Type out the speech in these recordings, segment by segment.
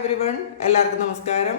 Everyone, എല്ലാവർക്കും നമസ്കാരം.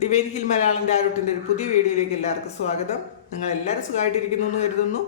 Divine hill Malayalam ടാരോട്ടിൻ്റെ ഒരു പുതിയ വീഡിയോയിലേക്ക് എല്ലാവർക്കും സ്വാഗതം. നിങ്ങൾ എല്ലാവരും സുഖമായിട്ടിരിക്കുന്നു എന്ന് കരുതുന്നു.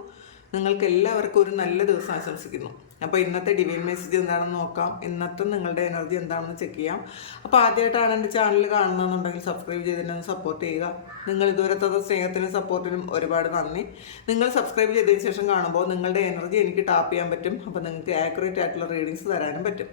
നിങ്ങൾക്ക് എല്ലാവർക്കും ഒരു നല്ല ദിവസം ആശംസിക്കുന്നു. അപ്പോൾ ഇന്നത്തെ ഡിവൈൻ മെസ്സേജ് എന്താണെന്ന് നോക്കാം. ഇന്നത്തെ നിങ്ങളുടെ എനർജി എന്താണെന്ന് ചെക്ക് ചെയ്യാം. അപ്പോൾ ആദ്യമായിട്ടാണ് എൻ്റെ ചാനൽ കാണുന്നതെന്നുണ്ടെങ്കിൽ സബ്സ്ക്രൈബ് ചെയ്തിട്ടൊന്ന് സപ്പോർട്ട് ചെയ്യുക. നിങ്ങൾ ഇതുവരെ തന്ന സ്നേഹത്തിനും സപ്പോർട്ടിനും ഒരുപാട് നന്ദി. നിങ്ങൾ സബ്സ്ക്രൈബ് ചെയ്തതിന് ശേഷം കാണുമ്പോൾ നിങ്ങളുടെ എനർജി എനിക്ക് ടാപ്പ് ചെയ്യാൻ പറ്റും. അപ്പോൾ നിങ്ങൾക്ക് ആക്യുറേറ്റ് ആയിട്ടുള്ള റീഡിങ്സ് തരാനും പറ്റും.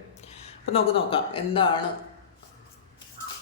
അപ്പോൾ നമുക്ക് നോക്കാം എന്താണ്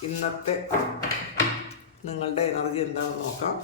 ഇന്നത്തെ നിങ്ങളുടെ എനർജി എന്താണെന്ന് നോക്കാം.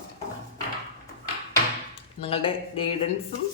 നിങ്ങളുടെ ഗൈഡൻസും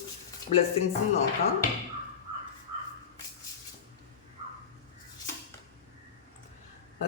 ബ്ലെസ്സിങ്സും നോക്കാം.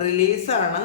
റിലീസാണ്,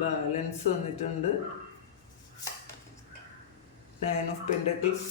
ബാലൻസ് വന്നിട്ടുണ്ട്, 9 of pentacles,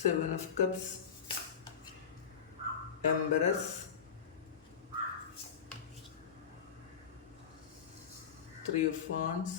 7 of cups, Empress, 3 of Wands,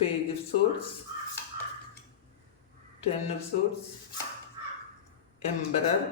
Page of Swords, 10 of Swords, Emperor,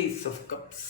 Ace of Cups.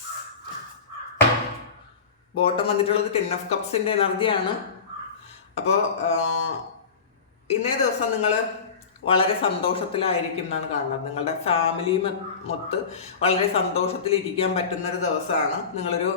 Bottom വന്നിട്ടുള്ളത് 10 ഓഫ് കപ്സിൻ്റെ എനർജിയാണ്. അപ്പോൾ ഇന്നേ ദിവസം നിങ്ങൾ വളരെ സന്തോഷത്തിലായിരിക്കും എന്നാണ് കാണുന്നത്. നിങ്ങളുടെ ഫാമിലി മൊത്ത് വളരെ സന്തോഷത്തിലിരിക്കാൻ പറ്റുന്നൊരു ദിവസമാണ്. നിങ്ങളൊരു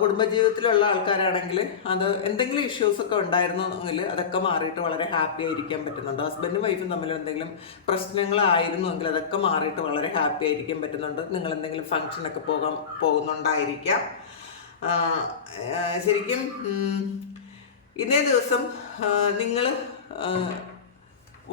കുടുംബജീവിതത്തിലുള്ള ആൾക്കാരാണെങ്കിൽ അത് എന്തെങ്കിലും ഇഷ്യൂസൊക്കെ ഉണ്ടായിരുന്നെങ്കിൽ അതൊക്കെ മാറിയിട്ട് വളരെ ഹാപ്പി ആയിരിക്കാൻ പറ്റുന്നുണ്ട്. ഹസ്ബൻഡും വൈഫും തമ്മിൽ എന്തെങ്കിലും പ്രശ്നങ്ങളായിരുന്നുവെങ്കിൽ അതൊക്കെ മാറിയിട്ട് വളരെ ഹാപ്പി ആയിരിക്കാൻ പറ്റുന്നുണ്ട്. നിങ്ങൾ എന്തെങ്കിലും ഫങ്ഷനൊക്കെ പോകുന്നുണ്ടായിരിക്കാം. ശരിക്കും ഇന്നേ ദിവസം നിങ്ങൾ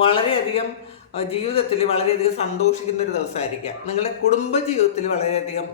വളരെയധികം ജീവിതത്തിൽ വളരെയധികം സന്തോഷിക്കുന്ന ഒരു ദിവസമായിരിക്കാം. നിങ്ങളുടെ കുടുംബജീവിതത്തിൽ വളരെയധികം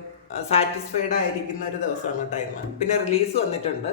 സാറ്റിസ്ഫൈഡ് ആയിരിക്കുന്ന ഒരു ദിവസമാണ് ടൈം. പിന്നെ റിലീസ് വന്നിട്ടുണ്ട്.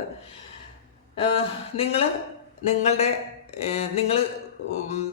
നിങ്ങൾ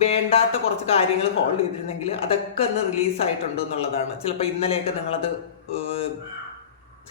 വേണ്ടാത്ത കുറച്ച് കാര്യങ്ങൾ ഹോൾഡ് ചെയ്തിരുന്നെങ്കിൽ അതൊക്കെ ഒന്ന് റിലീസായിട്ടുണ്ട് എന്നുള്ളതാണ്. ചിലപ്പോൾ ഇന്നലെയൊക്കെ നിങ്ങളത്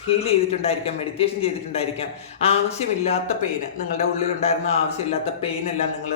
ഹീൽ ചെയ്തിട്ടുണ്ടായിരിക്കാം, മെഡിറ്റേഷൻ ചെയ്തിട്ടുണ്ടായിരിക്കാം. ആവശ്യമില്ലാത്ത പെയിൻ, നിങ്ങളുടെ ഉള്ളിലുണ്ടായിരുന്ന ആവശ്യമില്ലാത്ത പെയിൻ എല്ലാം നിങ്ങൾ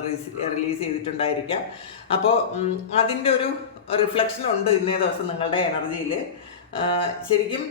റിലീസ് ചെയ്തിട്ടുണ്ടായിരിക്കാം. അപ്പോൾ അതിൻ്റെ ഒരു റിഫ്ലക്ഷൻ ഉണ്ട് ഇന്നേ ദിവസം നിങ്ങളുടെ എനർജിയിൽ. ശരിക്കും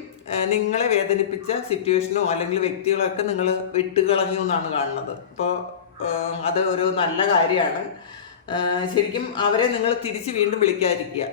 നിങ്ങളെ വേദനിപ്പിച്ച സിറ്റുവേഷനോ അല്ലെങ്കിൽ വ്യക്തികളൊക്കെ നിങ്ങൾ വിട്ടുകളഞ്ഞു എന്നാണ് കാണുന്നത്. അപ്പോൾ അത് ഒരു നല്ല കാര്യമാണ്. ശരിക്കും അവരെ നിങ്ങൾ തിരിച്ച് വീണ്ടും വിളിക്കാതിരിക്കുക.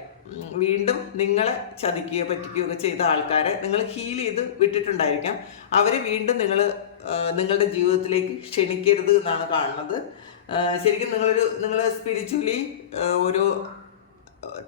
വീണ്ടും നിങ്ങളെ ചതിക്കുകയോ പറ്റിക്കുകയോ ചെയ്ത ആൾക്കാരെ നിങ്ങൾ ഹീൽ ചെയ്ത് വിട്ടിട്ടുണ്ടായിരിക്കാം. അവരെ വീണ്ടും നിങ്ങളുടെ ജീവിതത്തിലേക്ക് ക്ഷണിക്കരുത് എന്നാണ് കാണുന്നത്. ശരിക്കും നിങ്ങൾ സ്പിരിച്വലി ഒരു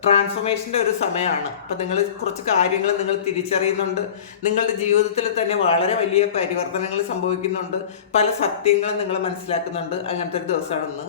ട്രാൻസ്ഫോർമേഷൻ്റെ ഒരു സമയമാണ്. അപ്പം നിങ്ങൾ കുറച്ച് കാര്യങ്ങൾ നിങ്ങൾ തിരിച്ചറിയുന്നുണ്ട്. നിങ്ങളുടെ ജീവിതത്തിൽ തന്നെ വളരെ വലിയ പരിവർത്തനങ്ങൾ സംഭവിക്കുന്നുണ്ട്. പല സത്യങ്ങളും നിങ്ങൾ മനസ്സിലാക്കുന്നുണ്ട്. അങ്ങനത്തെ ഒരു ദിവസമാണെന്ന്.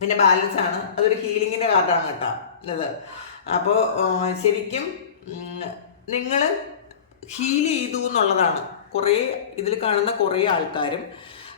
പിന്നെ ബാലൻസ് ആണ്, അതൊരു ഹീലിങ്ങിൻ്റെ കാർഡാണ് കേട്ടോ ഇത്. അപ്പോൾ ശരിക്കും നിങ്ങൾ ഹീൽ ചെയ്തു എന്നുള്ളതാണ്. കുറേ ഇതിൽ കാണുന്ന കുറേ ആൾക്കാരും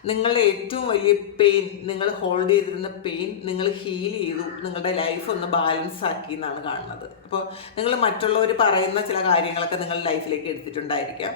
നിങ്ങളുടെ ഏറ്റവും വലിയ പെയിൻ, നിങ്ങൾ ഹോൾഡ് ചെയ്തിരുന്ന പെയിൻ നിങ്ങൾ ഹീൽ ചെയ്തു, നിങ്ങളുടെ ലൈഫ് ഒന്ന് ബാലൻസ് ആക്കി എന്നാണ് കാണുന്നത്. അപ്പോൾ നിങ്ങൾ മറ്റുള്ളവർ പറയുന്ന ചില കാര്യങ്ങളൊക്കെ നിങ്ങൾ ലൈഫിലേക്ക് എടുത്തിട്ടുണ്ടായിരിക്കാം.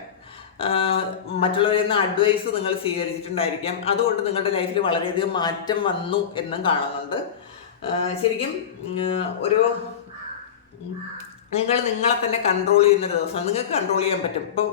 മറ്റുള്ളവരിൽ നിന്ന് അഡ്വൈസ് നിങ്ങൾ സ്വീകരിച്ചിട്ടുണ്ടായിരിക്കാം. അതുകൊണ്ട് നിങ്ങളുടെ ലൈഫിൽ വളരെയധികം മാറ്റം വന്നു എന്നും കാണുന്നുണ്ട്. ശരിക്കും ഒരു നിങ്ങളെ തന്നെ കൺട്രോൾ ചെയ്യുന്ന ഒരു ദിവസമാണ്. നിങ്ങൾക്ക് കൺട്രോൾ ചെയ്യാൻ പറ്റും. ഇപ്പോൾ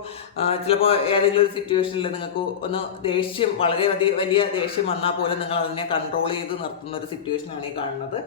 ചിലപ്പോൾ ഏതെങ്കിലും ഒരു സിറ്റുവേഷനിൽ നിങ്ങൾക്ക് ഒന്ന് ദേഷ്യം, വളരെ വലിയ ദേഷ്യം വന്നാൽ പോലും നിങ്ങൾ അതിനെ കൺട്രോൾ ചെയ്ത് നിർത്തുന്ന ഒരു സിറ്റുവേഷനാണ് ഈ കാണുന്നത്.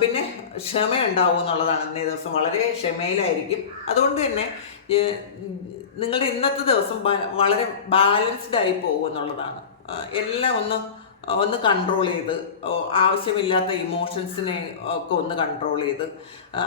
പിന്നെ ക്ഷമയുണ്ടാവും എന്നുള്ളതാണ്. ഇന്നേ ദിവസം വളരെ ക്ഷമയിലായിരിക്കും. അതുകൊണ്ട് തന്നെ നിങ്ങളുടെ ഇന്നത്തെ ദിവസം വളരെ ബാലൻസ്ഡ് ആയി പോകും എന്നുള്ളതാണ്. എല്ലാം ഒന്ന് കൺട്രോൾ ചെയ്ത്, ആവശ്യമില്ലാത്ത ഇമോഷൻസിനെ ഒക്കെ ഒന്ന് കൺട്രോൾ ചെയ്ത്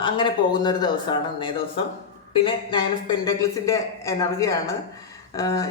അങ്ങനെ പോകുന്നൊരു ദിവസമാണ് ഇന്നേ ദിവസം. പിന്നെ 9 ഓഫ് പെൻറ്റക്കിൾസിൻ്റെ എനർജിയാണ്.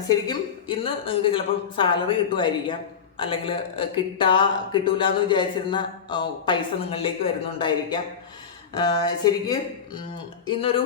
ശരിക്കും ഇന്ന് നിങ്ങൾക്ക് ചിലപ്പം സാലറി കിട്ടുമായിരിക്കാം, അല്ലെങ്കിൽ കിട്ടൂല എന്ന് വിചാരിച്ചിരുന്ന പൈസ നിങ്ങളിലേക്ക് വരുന്നുണ്ടായിരിക്കാം. ശരിക്കും ഇന്നൊരു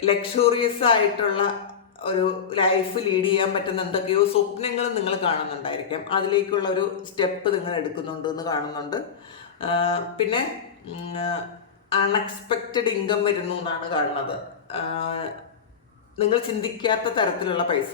ലക്ഷൂറിയസ് ആയിട്ടുള്ള ഒരു ലൈഫ് ലീഡ് ചെയ്യാൻ പറ്റുന്ന എന്തൊക്കെയോ സ്വപ്നങ്ങൾ നിങ്ങൾ കാണുന്നുണ്ടായിരിക്കാം. അതിലേക്കുള്ള ഒരു സ്റ്റെപ്പ് നിങ്ങൾ എടുക്കുന്നുണ്ട് എന്ന് കാണുന്നുണ്ട്. പിന്നെ അൺഎക്സ്പെക്റ്റഡ് ഇൻകം വരുന്നു എന്നാണ് കാണുന്നത്. നിങ്ങൾ ചിന്തിക്കാത്ത തരത്തിലുള്ള പൈസ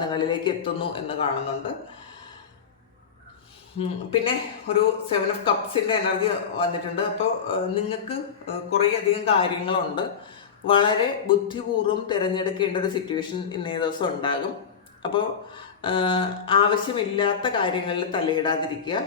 നിങ്ങളിലേക്ക് എത്തുന്നു എന്ന് കാണുന്നുണ്ട്. പിന്നെ ഒരു 7 ഓഫ് കപ്സിൻ്റെ എനർജി വന്നിട്ടുണ്ട്. അപ്പോൾ നിങ്ങൾക്ക് കുറേയധികം കാര്യങ്ങളുണ്ട്. വളരെ ബുദ്ധിപൂർവ്വം തിരഞ്ഞെടുക്കേണ്ട ഒരു സിറ്റുവേഷൻ ഇന്നേ ദിവസം ഉണ്ടാകും. അപ്പോൾ ആവശ്യമില്ലാത്ത കാര്യങ്ങളിൽ തലയിടാതിരിക്കുക.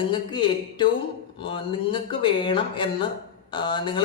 നിങ്ങൾക്ക് ഏറ്റവും നിങ്ങൾക്ക് വേണം എന്ന് നിങ്ങൾ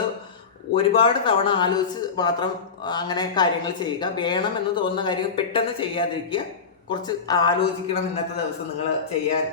ഒരുപാട് തവണ ആലോചിച്ച് മാത്രം അങ്ങനെ കാര്യങ്ങൾ ചെയ്യുക. വേണം എന്ന് തോന്നുന്ന കാര്യങ്ങൾ പെട്ടെന്ന് ചെയ്യാതിരിക്കുക. കുറച്ച് ആലോചിക്കണം ഇന്നത്തെ ദിവസം നിങ്ങൾ ചെയ്യാൻ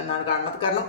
എന്നാണ് കാണുന്നത്. കാരണം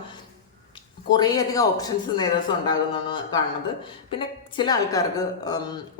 കുറേയധികം ഓപ്ഷൻസ് ഇന്നേ ദിവസം ഉണ്ടാകുന്നതാണ് കാണുന്നത്. പിന്നെ ചില ആൾക്കാർക്ക്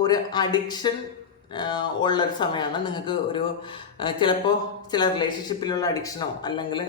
ഒരു അഡിക്ഷൻ ഉള്ളൊരു സമയമാണ്. നിങ്ങൾക്ക് ഒരു ചിലപ്പോൾ ചില റിലേഷൻഷിപ്പിലുള്ള അഡിക്ഷനോ അല്ലെങ്കിൽ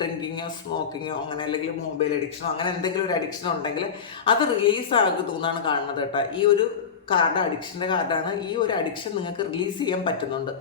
ഡ്രിങ്കിങ്ങോ സ്മോക്കിങ്ങോ അങ്ങനെ അല്ലെങ്കിൽ മൊബൈൽ അഡിക്ഷനോ അങ്ങനെ എന്തെങ്കിലും ഒരു അഡിക്ഷനോ ഉണ്ടെങ്കിൽ അത് റിലീസ് ആകുന്നതാണ് കാണുന്നത് കേട്ടോ. ഈ ഒരു കാർഡ് അഡിക്ഷൻ്റെ കാർഡാണ്. ഈ ഒരു അഡിക്ഷൻ നിങ്ങൾക്ക് റിലീസ് ചെയ്യാൻ പറ്റുന്നുണ്ട്.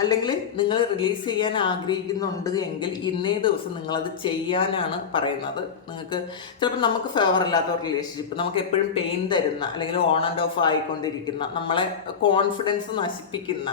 അല്ലെങ്കിൽ നിങ്ങൾ റിലീസ് ചെയ്യാൻ ആഗ്രഹിക്കുന്നുണ്ട് എങ്കിൽ ഇന്നേ ദിവസം നിങ്ങളത് ചെയ്യാനാണ് പറയുന്നത്. നിങ്ങൾക്ക് ചിലപ്പോൾ നമുക്ക് ഫേവർ അല്ലാത്ത ഒരു റിലേഷൻഷിപ്പ്, നമുക്ക് എപ്പോഴും പെയിൻ തരുന്ന അല്ലെങ്കിൽ ഓൺ ആൻഡ് ഓഫ് ആയിക്കൊണ്ടിരിക്കുന്ന, നമ്മളെ കോൺഫിഡൻസ് നശിപ്പിക്കുന്ന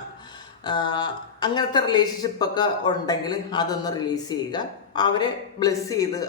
അങ്ങനത്തെ റിലേഷൻഷിപ്പൊക്കെ ഉണ്ടെങ്കിൽ അതൊന്ന് റിലീസ് ചെയ്യുക. അവരെ ബ്ലെസ് ചെയ്ത്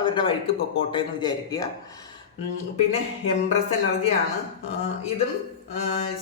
അവരുടെ വഴിക്ക് പൊക്കോട്ടെ എന്ന് വിചാരിക്കുക. പിന്നെ എംപ്രസ് എനർജിയാണ്. ഇതും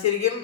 ശരിക്കും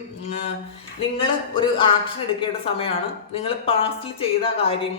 നിങ്ങൾ ഒരു ആക്ഷൻ എടുക്കേണ്ട സമയമാണ്. നിങ്ങൾ പാസ്റ്റിൽ ചെയ്ത കാര്യം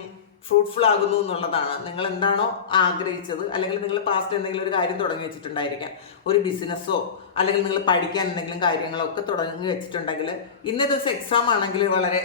ഫ്രൂട്ട്ഫുൾ ആകുന്നു എന്നുള്ളതാണ്. നിങ്ങൾ എന്താണോ ആഗ്രഹിച്ചത്, അല്ലെങ്കിൽ നിങ്ങൾ പാസ്റ്റ് എന്തെങ്കിലും ഒരു കാര്യം തുടങ്ങി വെച്ചിട്ടുണ്ടായിരിക്കാം, ഒരു ബിസിനസ്സോ അല്ലെങ്കിൽ നിങ്ങൾ പഠിക്കാൻ എന്തെങ്കിലും കാര്യങ്ങളൊക്കെ തുടങ്ങി വെച്ചിട്ടുണ്ടെങ്കിൽ ഇന്നേ ദിവസം എക്സാം ആണെങ്കിൽ വളരെ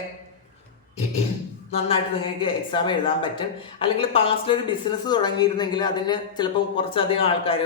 നന്നായിട്ട് നിങ്ങൾക്ക് എക്സാം എഴുതാൻ പറ്റും. അല്ലെങ്കിൽ പാസ്റ്റിലൊരു ബിസിനസ് തുടങ്ങിയിരുന്നെങ്കിൽ അതിന് ചിലപ്പോൾ കുറച്ചധികം ആൾക്കാർ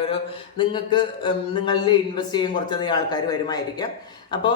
നിങ്ങൾക്ക് നിങ്ങളിൽ ഇൻവെസ്റ്റ് ചെയ്യാൻ കുറച്ചധികം ആൾക്കാർ വരുമായിരിക്കാം. അപ്പോൾ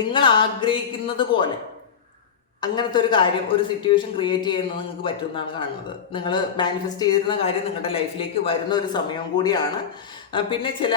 നിങ്ങൾ ആഗ്രഹിക്കുന്നത് പോലെ അങ്ങനത്തെ ഒരു കാര്യം, ഒരു സിറ്റുവേഷൻ ക്രിയേറ്റ് ചെയ്യുന്നത് നിങ്ങൾക്ക് പറ്റുമെന്നാണ് കാണുന്നത്. നിങ്ങൾ മാനിഫെസ്റ്റ് ചെയ്തിരുന്ന കാര്യം നിങ്ങളുടെ ലൈഫിലേക്ക് വരുന്ന ഒരു സമയവും കൂടിയാണ്. പിന്നെ ചില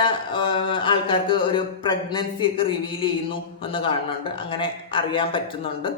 ആൾക്കാർക്ക് ഒരു പ്രഗ്നൻസി ഒക്കെ റിവീൽ ചെയ്യുന്നു എന്ന് കാണുന്നുണ്ട്. അങ്ങനെ അറിയാൻ പറ്റുന്നുണ്ട്.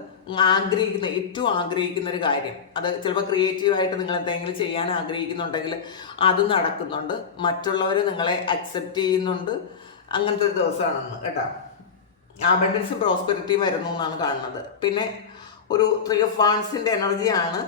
ഏറ്റവും ആഗ്രഹിക്കുന്ന ഒരു കാര്യം, അത് ചിലപ്പോൾ ക്രിയേറ്റീവായിട്ട് നിങ്ങൾ എന്തെങ്കിലും ചെയ്യാൻ ആഗ്രഹിക്കുന്നുണ്ടെങ്കിൽ അത് നടക്കുന്നുണ്ട്. മറ്റുള്ളവർ നിങ്ങളെ അക്സെപ്റ്റ് ചെയ്യുന്നുണ്ട്. അങ്ങനത്തെ ഒരു ദിവസമാണെന്ന് കേട്ടോ. അബണ്ടൻസ് പ്രോസ്പെരിറ്റി വരുന്നു എന്നാണ് കാണുന്നത്. പിന്നെ ഒരു 3 ഓഫ് വാൻഡ്സിൻ്റെ എനർജിയാണ്.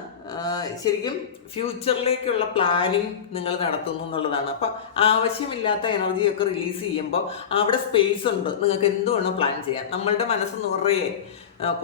ശരിക്കും ഫ്യൂച്ചറിലേക്കുള്ള പ്ലാനിങ് നിങ്ങൾ നടത്തുന്നു എന്നുള്ളതാണ്. അപ്പം ആവശ്യമില്ലാത്ത എനർജിയൊക്കെ റിലീസ് ചെയ്യുമ്പോൾ അവിടെ സ്പേസ് ഉണ്ട്, നിങ്ങൾക്ക് എന്തുവേണം പ്ലാൻ ചെയ്യാൻ. നമ്മളുടെ മനസ്സ് നിറയെ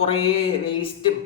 കുറേ വേസ്റ്റും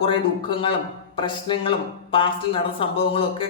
കുറേ ദുഃഖങ്ങളും പ്രശ്നങ്ങളും പാസ്റ്റിൽ നടന്ന സംഭവങ്ങളൊക്കെ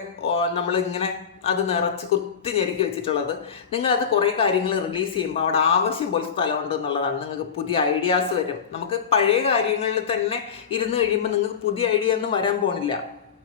നമ്മളിങ്ങനെ അത് നിറച്ച് കുത്തി ഞെരുക്കി വെച്ചിട്ടുള്ളത്. നിങ്ങളത് കുറേ കാര്യങ്ങൾ റിലീസ് ചെയ്യുമ്പോൾ അവിടെ ആവശ്യം പോലെ സ്ഥലമുണ്ട് എന്നുള്ളതാണ്. നിങ്ങൾക്ക് പുതിയ ഐഡിയാസ് വരും. നമുക്ക് പഴയ കാര്യങ്ങളിൽ തന്നെ ഇരുന്ന് കഴിയുമ്പോൾ നിങ്ങൾക്ക് പുതിയ ഐഡിയ ഒന്നും വരാൻ പോണില്ല.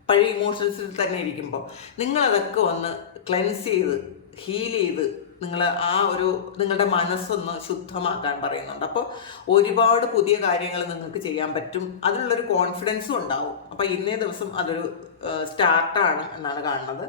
പഴയ ഇമോഷൻസിൽ തന്നെ ഇരിക്കുമ്പോൾ നിങ്ങളതൊക്കെ ഒന്ന് ക്ലെൻസ് ചെയ്ത് ഹീൽ ചെയ്ത് നിങ്ങളുടെ മനസ്സൊന്ന് ശുദ്ധമാക്കാൻ പറയുന്നുണ്ട്. അപ്പോൾ ഒരുപാട് പുതിയ കാര്യങ്ങൾ നിങ്ങൾക്ക് ചെയ്യാൻ പറ്റും. അതിനുള്ളൊരു കോൺഫിഡൻസും ഉണ്ടാവും. അപ്പോൾ ഇന്നേ ദിവസം അതൊരു സ്റ്റാർട്ടാണ് എന്നാണ് കാണുന്നത്.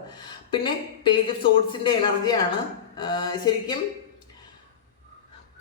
പിന്നെ പേജ് ഓഫ് സോഡ്സിൻ്റെ എനർജിയാണ്. ശരിക്കും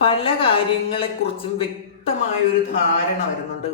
പല കാര്യങ്ങളെക്കുറിച്ചും വ്യക്തമായൊരു ധാരണ വരുന്നുണ്ട്.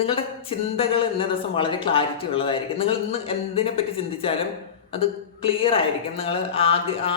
നിങ്ങളുടെ ചിന്തകൾ ഇന്നേ ദിവസം വളരെ ക്ലാരിറ്റി ഉള്ളതായിരിക്കും. നിങ്ങൾ ഇന്ന് എന്തിനെപ്പറ്റി ചിന്തിച്ചാലും അത് ക്ലിയർ ആയിരിക്കും. നിങ്ങൾ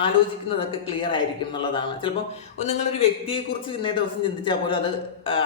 ആലോചിക്കുന്നതൊക്കെ ക്ലിയർ ആയിരിക്കും എന്നുള്ളതാണ്. ചിലപ്പോൾ നിങ്ങളൊരു വ്യക്തിയെക്കുറിച്ച് ഇന്നേ ദിവസം ചിന്തിച്ചാൽ പോലും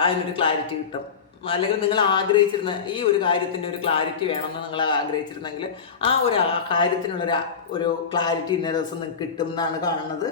അതിനൊരു ക്ലാരിറ്റി കിട്ടും. അല്ലെങ്കിൽ നിങ്ങൾ ആഗ്രഹിച്ചിരുന്ന ഈ ഒരു കാര്യത്തിൻ്റെ ഒരു ക്ലാരിറ്റി വേണമെന്ന് നിങ്ങൾ ആഗ്രഹിച്ചിരുന്നെങ്കിൽ ആ ഒരു കാര്യത്തിനുള്ളൊരു ക്ലാരിറ്റി ഇന്നേ ദിവസം നിങ്ങൾക്ക് കിട്ടും എന്നാണ് കാണുന്നത്.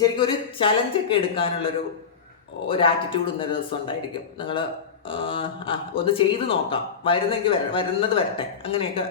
ശരിക്കും ഒരു ചലഞ്ചൊക്കെ എടുക്കാനുള്ളൊരു ആറ്റിറ്റ്യൂഡ് ഇന്നേ ദിവസം ഉണ്ടായിരിക്കും. നിങ്ങൾ ഒന്ന് ചെയ്ത് നോക്കാം, വരുന്നത് വരട്ടെ, അങ്ങനെയൊക്കെ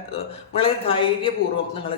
വളരെ ധൈര്യപൂർവ്വം നിങ്ങൾ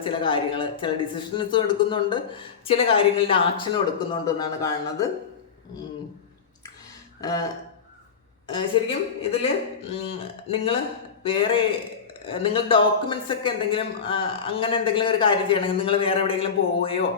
ചില ഡിസിഷൻസും എടുക്കുന്നുണ്ട്, ചില കാര്യങ്ങളിൽ ആക്ഷനും എടുക്കുന്നുണ്ട് എന്നാണ് കാണുന്നത്. ശരിക്കും ഇതിൽ നിങ്ങൾ ഡോക്യുമെൻറ്റ്സ് ഒക്കെ അങ്ങനെ എന്തെങ്കിലും ഒരു കാര്യം ചെയ്യണമെങ്കിൽ നിങ്ങൾ വേറെ എവിടെയെങ്കിലും പോവുകയോ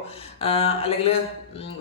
അല്ലെങ്കിൽ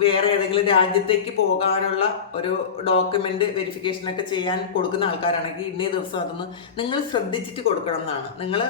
വേറെ ഏതെങ്കിലും രാജ്യത്തേക്ക് പോകാനുള്ള ഒരു ഡോക്യുമെൻ്റ് വെരിഫിക്കേഷനൊക്കെ ചെയ്യാൻ കൊടുക്കുന്ന ആൾക്കാരാണെങ്കിൽ ഇന്നേ ദിവസം അതൊന്ന് നിങ്ങൾ ശ്രദ്ധിച്ചിട്ട് കൊടുക്കണം എന്നാണ്. നിങ്ങൾ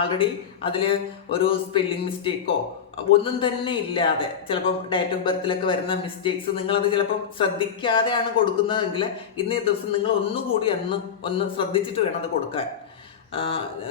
ആൾറെഡി അതിൽ ഒരു സ്പെല്ലിംഗ് മിസ്റ്റേക്കോ ഒന്നും തന്നെ ഇല്ലാതെ ചിലപ്പം ഡേറ്റ് ഓഫ് ബർത്തിലൊക്കെ വരുന്ന മിസ്റ്റേക്സ് നിങ്ങളത് ചിലപ്പം ശ്രദ്ധിക്കാതെയാണ് കൊടുക്കുന്നതെങ്കിൽ ഇന്നേ ദിവസം നിങ്ങൾ ഒന്നുകൂടി ഒന്ന് ശ്രദ്ധിച്ചിട്ട് വേണം അത് കൊടുക്കാൻ.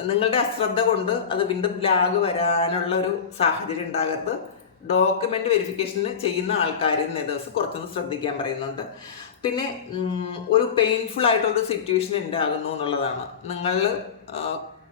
നിങ്ങളുടെ അശ്രദ്ധ കൊണ്ട് അത് വീണ്ടും ലാഗ് വരാനുള്ള ഒരു സാഹചര്യം ഉണ്ടാകരുത്. ഡോക്യുമെൻ്റ് വെരിഫിക്കേഷന് ചെയ്യുന്ന ആൾക്കാർ ഇന്നേ ദിവസം കുറച്ചൊന്ന് ശ്രദ്ധിക്കാൻ പറയുന്നുണ്ട്. പിന്നെ ഒരു പെയിൻഫുൾ ആയിട്ടുള്ളൊരു സിറ്റുവേഷൻ ഉണ്ടാകുന്നു എന്നുള്ളതാണ്. നിങ്ങൾ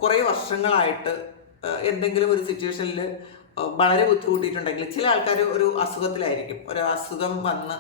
കുറേ വർഷങ്ങളായിട്ട് എന്തെങ്കിലും ഒരു സിറ്റുവേഷനിൽ വളരെ ബുദ്ധിമുട്ടിയിട്ടുണ്ടെങ്കിൽ, ചില ആൾക്കാർ ഒരു അസുഖത്തിലായിരിക്കും, ഒരു അസുഖം വന്ന്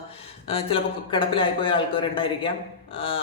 ചിലപ്പോൾ കിടപ്പിലായിപ്പോയ ആൾക്കാരുണ്ടായിരിക്കാം.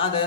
അത്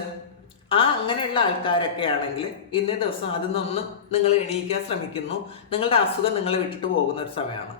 അങ്ങനെയുള്ള ആൾക്കാരൊക്കെ ആണെങ്കിൽ ഇന്നേ ദിവസം അതിൽ നിന്നൊന്ന് നിങ്ങൾ എണീക്കാൻ ശ്രമിക്കുന്നു. നിങ്ങളുടെ അസുഖം നിങ്ങളെ വിട്ടിട്ട് പോകുന്ന ഒരു സമയമാണ്.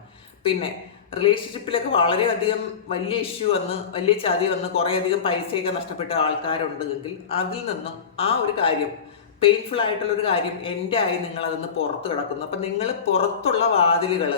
പിന്നെ റിലേഷൻഷിപ്പിലൊക്കെ വളരെയധികം വലിയ ഇഷ്യൂ വന്ന്, വലിയ ചതി വന്ന്, കുറേയധികം പൈസയൊക്കെ നഷ്ടപ്പെട്ട ആൾക്കാരുണ്ടെങ്കിൽ അതിൽ നിന്നും ആ ഒരു കാര്യം, പെയിൻഫുൾ ആയിട്ടുള്ളൊരു കാര്യം എൻ്റെ ആയി നിങ്ങളതൊന്ന് പുറത്ത് കിടക്കുന്നു. അപ്പം നിങ്ങൾ പുറത്തുള്ള വാതിലുകൾ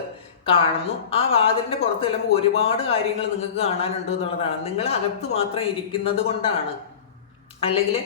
കാണുന്നു. ആ വാതിലിൻ്റെ പുറത്ത് ചെല്ലുമ്പോൾ ഒരുപാട് കാര്യങ്ങൾ നിങ്ങൾക്ക് കാണാനുണ്ട് എന്നുള്ളതാണ്. നിങ്ങൾ അകത്ത് മാത്രം ഇരിക്കുന്നത് കൊണ്ടാണ്, അല്ലെങ്കിൽ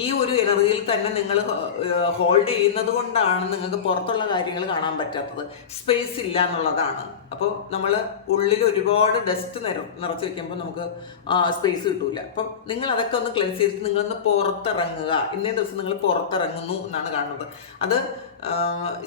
ഈ ഒരു എനർജിയിൽ തന്നെ നിങ്ങൾ ഹോൾഡ് ചെയ്യുന്നത് കൊണ്ടാണ് നിങ്ങൾക്ക് പുറത്തുള്ള കാര്യങ്ങൾ കാണാൻ പറ്റാത്തത്. സ്പേസ് ഇല്ല എന്നുള്ളതാണ്. അപ്പോൾ നമ്മൾ ഉള്ളിൽ ഒരുപാട് ഡസ്റ്റ് നിറച്ച് വെക്കുമ്പോൾ നമുക്ക് സ്പേസ് കിട്ടൂല. അപ്പം നിങ്ങൾ അതൊക്കെ ഒന്ന് ക്ലെൻസ് ചെയ്തിട്ട് നിങ്ങളൊന്ന് പുറത്തിറങ്ങുക. ഇന്നേ ദിവസം നിങ്ങൾ പുറത്തിറങ്ങുന്നു എന്നാണ് കാണുന്നത്. അത്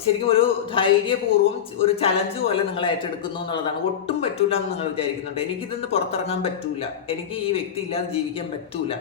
ശരിക്കും ഒരു ധൈര്യപൂർവ്വം ഒരു ചലഞ്ച് പോലെ നിങ്ങൾ ഏറ്റെടുക്കുന്നു എന്നുള്ളതാണ്. ഒട്ടും പറ്റൂല എന്ന് നിങ്ങൾ വിചാരിക്കുന്നുണ്ട്. എനിക്കിതിന്ന് പുറത്തിറങ്ങാൻ പറ്റൂല, എനിക്ക് ഈ വ്യക്തി ഇല്ലാതെ ജീവിക്കാൻ പറ്റൂല,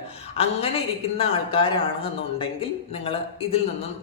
അങ്ങനെ ഇരിക്കുന്ന ആൾക്കാരാണെന്നുണ്ടെങ്കിൽ നിങ്ങൾ ഇതിൽ നിന്നും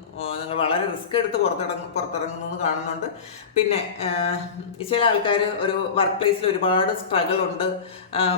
നിങ്ങൾ വളരെ റിസ്ക് എടുത്ത് പുറത്തിറങ്ങുന്നു എന്ന് കാണുന്നുണ്ട്. പിന്നെ ചില ആൾക്കാർ ഒരു വർക്ക് പ്ലേസിൽ ഒരുപാട് സ്ട്രഗിൾ ഉണ്ട്,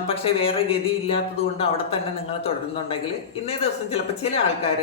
പക്ഷേ വേറെ ഗതി ഇല്ലാത്തത് കൊണ്ട് അവിടെ തന്നെ നിങ്ങൾ തുടരുന്നുണ്ടെങ്കിൽ ഇന്നേ ദിവസം ചിലപ്പോൾ ചില ആൾക്കാർ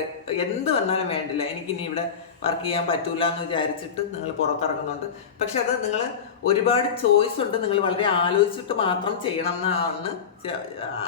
എന്ത് വന്നാലും വേണ്ടില്ല, എനിക്കിനി ഇവിടെ വർക്ക് ചെയ്യാൻ പറ്റൂല എന്ന് വിചാരിച്ചിട്ട് നിങ്ങൾ പുറത്തിറങ്ങുന്നുണ്ട്. പക്ഷെ അത് നിങ്ങൾ ഒരുപാട് ചോയ്സ് ഉണ്ട്, നിങ്ങൾ വളരെ ആലോചിച്ചിട്ട് മാത്രം ചെയ്യണം എന്നാണ്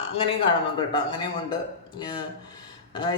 അങ്ങനെയും കാണുന്നുണ്ട് കേട്ടോ. അങ്ങനെയും ഉണ്ട്.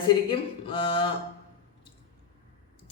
ശരിക്കും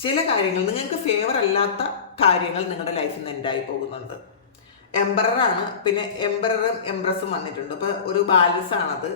ചില കാര്യങ്ങൾ നിങ്ങൾക്ക് ഫേവർ അല്ലാത്ത കാര്യങ്ങൾ നിങ്ങളുടെ ലൈഫിൽ നിന്ന് എൻഡായി പോകുന്നുണ്ട്. എംബറാണ്, പിന്നെ എംബറും എംബ്രസും വന്നിട്ടുണ്ട്. അപ്പോൾ ഒരു ബാലൻസ് ആണത്.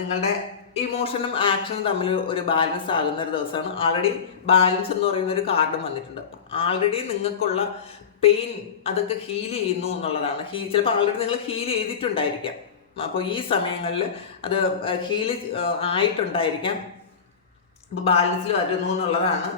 നിങ്ങളുടെ ഇമോഷനും ആക്ഷനും തമ്മിൽ ഒരു ബാലൻസ് ആകുന്ന ഒരു ദിവസമാണ്. ആൾറെഡി ബാലൻസ് എന്ന് പറയുന്ന ഒരു കാർഡും വന്നിട്ടുണ്ട്. ആൾറെഡി നിങ്ങൾക്കുള്ള പെയിൻ അതൊക്കെ ഹീൽ ചെയ്യുന്നു എന്നുള്ളതാണ്. ചിലപ്പോൾ ആൾറെഡി നിങ്ങൾ ഹീൽ ചെയ്തിട്ടുണ്ടായിരിക്കാം. അപ്പോൾ ഈ സമയങ്ങളിൽ അത് ഹീൽ ആയിട്ടുണ്ടായിരിക്കാം. അപ്പോൾ ബാലൻസിൽ വരുന്നു എന്നുള്ളതാണ്.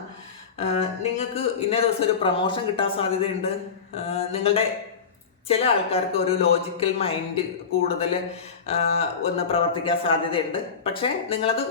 നിങ്ങൾക്ക് ഇന്നേ ദിവസം ഒരു പ്രൊമോഷൻ കിട്ടാൻ സാധ്യതയുണ്ട്. നിങ്ങളുടെ ചില ആൾക്കാർക്ക് ഒരു ലോജിക്കൽ മൈൻഡ് കൂടുതൽ ഒന്ന് പ്രവർത്തിക്കാൻ സാധ്യതയുണ്ട്. പക്ഷേ നിങ്ങളത്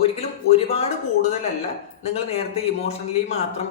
ഒരിക്കലും ഒരുപാട് കൂടുതലല്ല. നിങ്ങൾ നേരത്തെ ഇമോഷണലി മാത്രം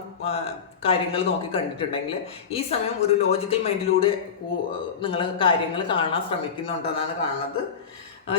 കാര്യങ്ങൾ നോക്കി കണ്ടിട്ടുണ്ടെങ്കിൽ ഈ സമയം ഒരു ലോജിക്കൽ മൈൻഡിലൂടെ നിങ്ങൾ കാര്യങ്ങൾ കാണാൻ ശ്രമിക്കുന്നുണ്ടെന്നാണ് കാണുന്നത്.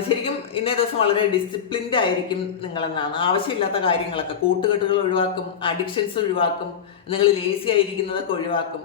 ശരിക്കും ഇന്നേ ദിവസം വളരെ ഡിസിപ്ലിൻഡ് ആയിരിക്കും നിങ്ങളെന്നാണ്. ആവശ്യമില്ലാത്ത കാര്യങ്ങളൊക്കെ, കൂട്ടുകെട്ടുകൾ ഒഴിവാക്കും, അഡിക്ഷൻസ് ഒഴിവാക്കും, നിങ്ങൾ ലേസി ആയിരിക്കുന്നതൊക്കെ ഒഴിവാക്കും.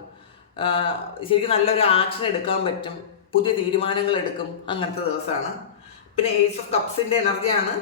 ശരിക്കും നല്ലൊരു ആക്ഷൻ എടുക്കാൻ പറ്റും, പുതിയ തീരുമാനങ്ങൾ എടുക്കും, അങ്ങനത്തെ ദിവസമാണ്. പിന്നെ ഏസ് ഓഫ് കപ്സിൻ്റെ എനർജിയാണ്.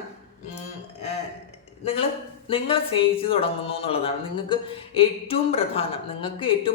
നിങ്ങൾ സ്നേഹിച്ച് തുടങ്ങുന്നു എന്നുള്ളതാണ്. നിങ്ങൾക്ക് ഏറ്റവും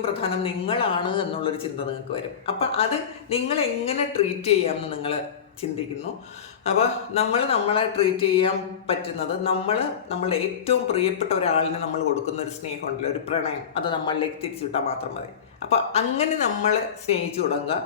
പ്രധാനം നിങ്ങളാണ് എന്നുള്ളൊരു ചിന്ത നിങ്ങൾക്ക് വരും. അപ്പം അത് നിങ്ങൾ എങ്ങനെ ട്രീറ്റ് ചെയ്യാമെന്ന് നിങ്ങൾ ചിന്തിക്കുന്നു. അപ്പോൾ നമ്മളെ ട്രീറ്റ് ചെയ്യാൻ പറ്റുന്നത് നമ്മളുടെ ഏറ്റവും പ്രിയപ്പെട്ട ഒരാളിന് നമ്മൾ കൊടുക്കുന്ന ഒരു സ്നേഹമുണ്ടല്ലോ, ഒരു പ്രണയം, അത് നമ്മളിലേക്ക് തിരിച്ചു വിട്ടാൽ മാത്രം മതി. അപ്പോൾ അങ്ങനെ നമ്മളെ സ്നേഹിച്ചു തുടങ്ങുക,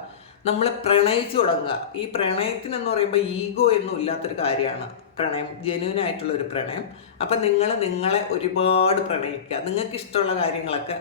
നമ്മളെ പ്രണയിച്ചു തുടങ്ങുക. ഈ പ്രണയത്തിനെന്ന് പറയുമ്പോൾ ഈഗോ ഒന്നും ഇല്ലാത്തൊരു കാര്യമാണ് പ്രണയം, ജെന്യൂനായിട്ടുള്ളൊരു പ്രണയം. അപ്പം നിങ്ങളെ ഒരുപാട് പ്രണയിക്കുക. നിങ്ങൾക്ക് ഇഷ്ടമുള്ള കാര്യങ്ങളൊക്കെ,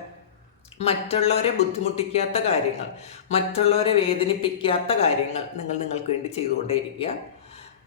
മറ്റുള്ളവരെ ബുദ്ധിമുട്ടിക്കാത്ത കാര്യങ്ങൾ, മറ്റുള്ളവരെ വേദനിപ്പിക്കാത്ത കാര്യങ്ങൾ നിങ്ങൾക്ക് വേണ്ടി ചെയ്തുകൊണ്ടേയിരിക്കുക.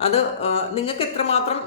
അത് നിങ്ങൾക്ക് എത്രമാത്രം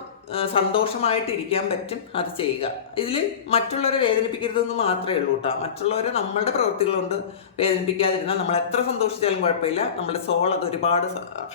സന്തോഷമായിട്ടിരിക്കാൻ പറ്റും അത് ചെയ്യുക. ഇതിൽ മറ്റുള്ളവരെ വേദനിപ്പിക്കരുതെന്ന് മാത്രമേ ഉള്ളൂ കേട്ടോ. മറ്റുള്ളവരെ നമ്മളുടെ പ്രവൃത്തികൾ കൊണ്ട് വേദനിപ്പിക്കാതിരുന്നാൽ നമ്മൾ എത്ര സന്തോഷിച്ചാലും കുഴപ്പമില്ല, നമ്മുടെ സോൾ അത് ഒരുപാട്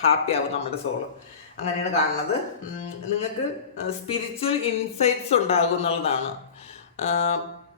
ഹാപ്പി ആവും, നമ്മുടെ സോൾ. അങ്ങനെയാണ് കാണുന്നത്. നിങ്ങൾക്ക് സ്പിരിച്വൽ ഇൻസൈറ്റ്സ് ഉണ്ടാകും എന്നുള്ളതാണ്.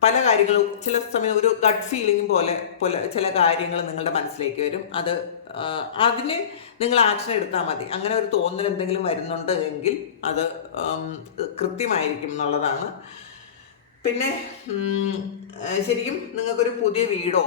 പല കാര്യങ്ങളും ചില സമയം ഒരു ഗട്ട് ഫീലിംഗ് പോലെ ചില കാര്യങ്ങൾ നിങ്ങളുടെ മനസ്സിലേക്ക് വരും. അതിന് നിങ്ങൾ ആക്ഷൻ എടുത്താൽ മതി. അങ്ങനെ ഒരു തോന്നൽ എന്തെങ്കിലും വരുന്നുണ്ട് എങ്കിൽ അത് കൃത്യമായിരിക്കും എന്നുള്ളതാണ്. പിന്നെ ശരിക്കും നിങ്ങൾക്കൊരു പുതിയ വീടോ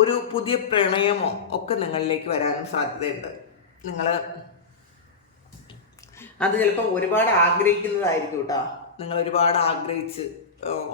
ഒരു പുതിയ പ്രണയമോ ഒക്കെ നിങ്ങളിലേക്ക് വരാനും സാധ്യതയുണ്ട്. അത് ചിലപ്പോൾ ഒരുപാട് ആഗ്രഹിക്കുന്നതായിരിക്കും കേട്ടോ. നിങ്ങൾ ഒരുപാട് ആഗ്രഹിച്ച്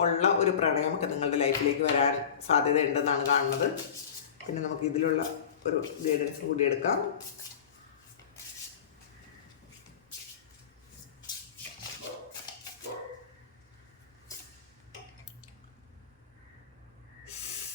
ഉള്ള ഒരു പ്രണയമൊക്കെ നിങ്ങളുടെ ലൈഫിലേക്ക് വരാൻ സാധ്യതയുണ്ടെന്നാണ് കാണുന്നത്. പിന്നെ നമുക്ക് ഇതിലുള്ള ഒരു ഗൈഡൻസ് കൂടി എടുക്കാം.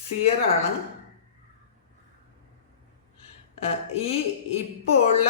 സിയറാണ്. ഈ ഇപ്പോൾ ഉള്ള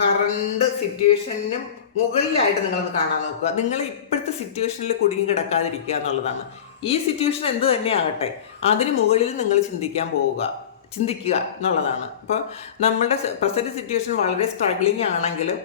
കറണ്ട് സിറ്റുവേഷനും മുകളിലായിട്ട് നിങ്ങളൊന്ന് കാണാൻ നോക്കുക. നിങ്ങൾ ഇപ്പോഴത്തെ സിറ്റുവേഷനിൽ കുടുങ്ങി കിടക്കാതിരിക്കുക എന്നുള്ളതാണ്. ഈ സിറ്റുവേഷൻ എന്ത് തന്നെ ആകട്ടെ, അതിന് മുകളിൽ നിങ്ങൾ ചിന്തിക്കുക എന്നുള്ളതാണ്. അപ്പോൾ നമ്മുടെ പ്രസൻറ്റ് സിറ്റുവേഷൻ വളരെ സ്ട്രഗ്ലിങ് ആണെങ്കിലും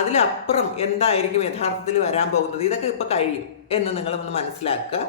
അതിലപ്പുറം എന്തായിരിക്കും യഥാർത്ഥത്തിൽ വരാൻ പോകുന്നത്, ഇതൊക്കെ ഇപ്പോൾ കഴിയും എന്ന് നിങ്ങളൊന്ന് മനസ്സിലാക്കുക.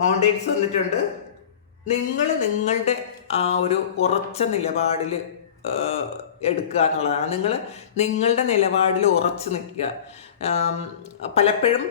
മൗണ്ടെയ്ൻസ് വന്നിട്ടുണ്ട്. നിങ്ങളുടെ ആ ഒരു ഉറച്ച നിലപാടിൽ എടുക്കുക എന്നുള്ളതാണ്. നിങ്ങളുടെ നിലപാടിൽ ഉറച്ചു നിൽക്കുക. പലപ്പോഴും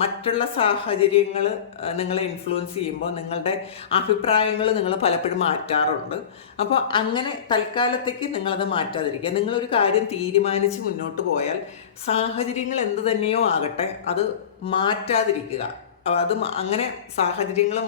മറ്റുള്ള സാഹചര്യങ്ങൾ നിങ്ങളെ ഇൻഫ്ലുവൻസ് ചെയ്യുമ്പോൾ നിങ്ങളുടെ അഭിപ്രായങ്ങൾ നിങ്ങൾ പലപ്പോഴും മാറ്റാറുണ്ട്. അപ്പോൾ അങ്ങനെ തൽക്കാലത്തേക്ക് നിങ്ങളത് മാറ്റാതിരിക്കുക. നിങ്ങളൊരു കാര്യം തീരുമാനിച്ച് മുന്നോട്ട് പോയാൽ സാഹചര്യങ്ങൾ എന്ത് തന്നെയോ ആകട്ടെ അത് മാറ്റാതിരിക്കുക. അത് അങ്ങനെ സാഹചര്യങ്ങൾ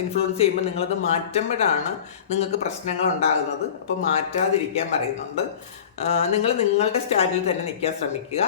ഇൻഫ്ലുവൻസ് ചെയ്യുമ്പോൾ നിങ്ങളത് മാറ്റുമ്പോഴാണ് നിങ്ങൾക്ക് പ്രശ്നങ്ങൾ ഉണ്ടാകുന്നത്. അപ്പോൾ മാറ്റാതിരിക്കാൻ പറയുന്നുണ്ട്. നിങ്ങൾ നിങ്ങളുടെ സ്റ്റാൻഡിൽ തന്നെ നിൽക്കാൻ ശ്രമിക്കുക.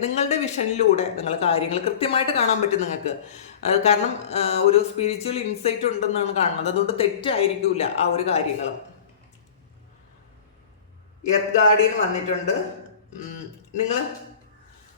നിങ്ങളുടെ വിഷനിലൂടെ നിങ്ങൾ കാര്യങ്ങൾ കൃത്യമായിട്ട് കാണാൻ പറ്റും നിങ്ങൾക്ക്. കാരണം ഒരു സ്പിരിച്വൽ ഇൻസൈറ്റ് ഉണ്ടെന്നാണ് കാണുന്നത്. അതുകൊണ്ട് തെറ്റായിരിക്കില്ല ആ ഒരു കാര്യങ്ങളും. എർത്ത് ഗാർഡിയൻ വന്നിട്ടുണ്ട്. നിങ്ങൾ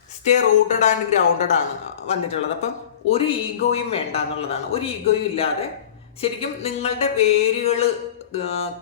സ്റ്റേ റൂട്ടഡ് ആൻഡ് ഗ്രൗണ്ടഡ് ആണ് വന്നിട്ടുള്ളത്. അപ്പം ഒരു ഈഗോയും വേണ്ട എന്നുള്ളതാണ്. ഒരു ഈഗോയും ഇല്ലാതെ ശരിക്കും നിങ്ങളുടെ വേരുകൾ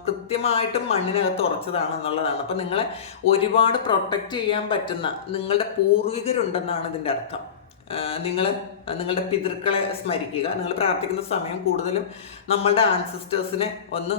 കൃത്യമായിട്ടും മണ്ണിനകത്ത് ഉറച്ചതാണെന്നുള്ളതാണ്. അപ്പം നിങ്ങളെ ഒരുപാട് പ്രൊട്ടക്റ്റ് ചെയ്യാൻ പറ്റുന്ന നിങ്ങളുടെ പൂർവികരുണ്ടെന്നാണ് ഇതിൻ്റെ അർത്ഥം. നിങ്ങളുടെ പിതൃക്കളെ സ്മരിക്കുക. നിങ്ങൾ പ്രാർത്ഥിക്കുന്ന സമയം കൂടുതലും നമ്മളുടെ ആൻസിസ്റ്റേഴ്സിനെ ഒന്ന്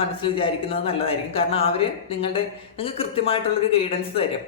മനസ്സിൽ വിചാരിക്കുന്നത് നല്ലതായിരിക്കും. കാരണം അവർ നിങ്ങൾക്ക് കൃത്യമായിട്ടുള്ളൊരു ഗൈഡൻസ് തരും.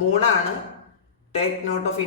മൂണാണ്. Take note of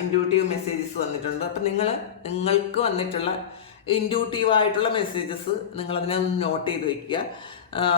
intuitive messages വന്നിട്ടുണ്ട്. അപ്പം നിങ്ങൾക്ക് വന്നിട്ടുള്ള ഇൻഡ്യൂട്ടീവായിട്ടുള്ള മെസ്സേജസ് നിങ്ങളതിനെ നോട്ട് ചെയ്ത് വയ്ക്കുക.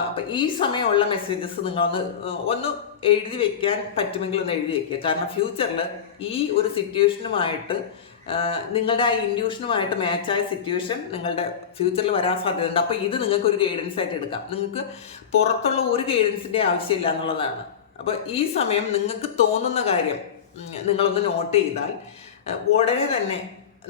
അപ്പം ഈ സമയമുള്ള മെസ്സേജസ് നിങ്ങളൊന്ന് എഴുതി വയ്ക്കാൻ പറ്റുമെങ്കിൽ ഒന്ന് എഴുതി വയ്ക്കുക. കാരണം ഫ്യൂച്ചറിൽ ഈ ഒരു സിറ്റുവേഷനുമായിട്ട് നിങ്ങളുടെ ആ ഇൻഡ്യൂഷനുമായിട്ട് മാച്ചായ സിറ്റുവേഷൻ നിങ്ങളുടെ ഫ്യൂച്ചറിൽ വരാൻ സാധ്യതയുണ്ട്. അപ്പോൾ ഇത് നിങ്ങൾക്കൊരു ഗൈഡൻസ് ആയിട്ട് എടുക്കാം. നിങ്ങൾക്ക് പുറത്തുള്ള ഒരു ഗൈഡൻസിൻ്റെ ആവശ്യമില്ല എന്നുള്ളതാണ്. അപ്പോൾ ഈ സമയം നിങ്ങൾക്ക് തോന്നുന്ന കാര്യം നിങ്ങളൊന്ന് നോട്ട് ചെയ്താൽ ഉടനെ തന്നെ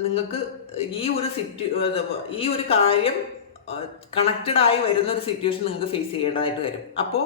നിങ്ങൾക്ക് ഈ ഒരു കാര്യം കണക്റ്റഡായി വരുന്നൊരു സിറ്റുവേഷൻ നിങ്ങൾക്ക് ഫേസ് ചെയ്യേണ്ടതായിട്ട് വരും. അപ്പോൾ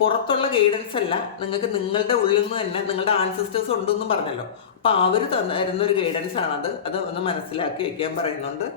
പുറത്തുള്ള ഗൈഡൻസ് അല്ല, നിങ്ങൾക്ക് നിങ്ങളുടെ ഉള്ളിൽ നിന്ന് തന്നെ നിങ്ങളുടെ ആൻസിസ്റ്റേഴ്സ് ഉണ്ടെന്നും പറഞ്ഞല്ലോ. അപ്പോൾ അവർ തരുന്നൊരു ഗൈഡൻസ് ആണത്. അത് ഒന്ന് മനസ്സിലാക്കി വയ്ക്കാൻ പറയുന്നുണ്ട്.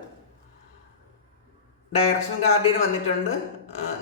ഡയറക്ഷൻ ഗാർഡിയൻ വന്നിട്ടുണ്ട്.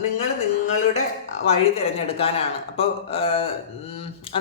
നിങ്ങളുടെ വഴി തിരഞ്ഞെടുക്കാനാണ്. അപ്പോൾ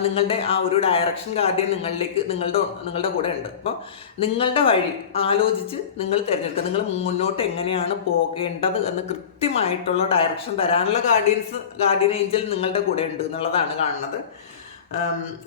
നിങ്ങളുടെ ആ ഒരു ഡയറക്ഷൻ ഗാർഡിയൻ നിങ്ങളുടെ കൂടെ ഉണ്ട്. അപ്പോൾ നിങ്ങളുടെ വഴി ആലോചിച്ച് നിങ്ങൾ തിരഞ്ഞെടുക്കുക. നിങ്ങൾ മുന്നോട്ട് എങ്ങനെയാണ് പോകേണ്ടത് എന്ന് കൃത്യമായിട്ടുള്ള ഡയറക്ഷൻ തരാനുള്ള ഗാർഡിയൻ ഏഞ്ചൽ നിങ്ങളുടെ കൂടെ ഉണ്ട് എന്നുള്ളതാണ് കാണുന്നത്.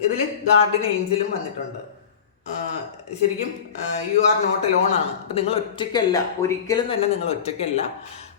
ഇതിൽ ഗാർഡിയൻ ഏഞ്ചലും വന്നിട്ടുണ്ട്. ശരിക്കും യു ആർ നോട്ട് എലോൺ ആണ്. അപ്പം നിങ്ങൾ ഒറ്റയ്ക്കല്ല, ഒരിക്കലും തന്നെ നിങ്ങൾ ഒറ്റയ്ക്കല്ല.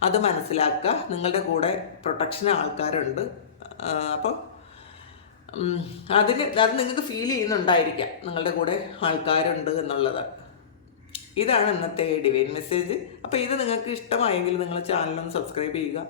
അത് മനസ്സിലാക്കുക. നിങ്ങളുടെ കൂടെ പ്രൊട്ടക്ഷൻ ആൾക്കാരുണ്ട്. അപ്പോൾ അത് നിങ്ങൾക്ക് ഫീൽ ചെയ്യുന്നുണ്ടായിരിക്കാം നിങ്ങളുടെ കൂടെ ആൾക്കാരുണ്ട് എന്നുള്ളത്. ഇതാണ് ഇന്നത്തെ ഡിവൈൻ മെസ്സേജ്. അപ്പോൾ ഇത് നിങ്ങൾക്ക് ഇഷ്ടമായെങ്കിൽ നിങ്ങൾ ചാനലൊന്ന് സബ്സ്ക്രൈബ് ചെയ്യുക,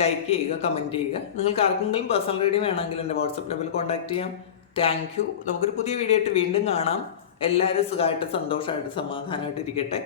ലൈക്ക് ചെയ്യുക, കമൻറ്റ് ചെയ്യുക. നിങ്ങൾക്ക് ആർക്കെങ്കിലും പേഴ്സണൽ റീഡിംഗ് വേണമെങ്കിൽ എൻ്റെ വാട്സപ്പ് നമ്പറിൽ കോൺടാക്റ്റ് ചെയ്യാം. Thank you. നമുക്കൊരു പുതിയ വീഡിയോ ആയിട്ട് വീണ്ടും കാണാം. എല്ലാവരും സുഖമായിട്ട് സന്തോഷമായിട്ട് സമാധാനമായിട്ട് ഇരിക്കട്ടെ.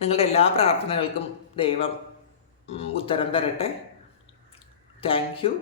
നിങ്ങളുടെ എല്ലാ പ്രാർത്ഥനകൾക്കും ദൈവം ഉത്തരം തരട്ടെ. Thank you.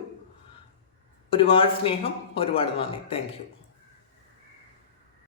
ഒരുപാട് സ്നേഹം, ഒരുപാട് നന്ദി. Thank you.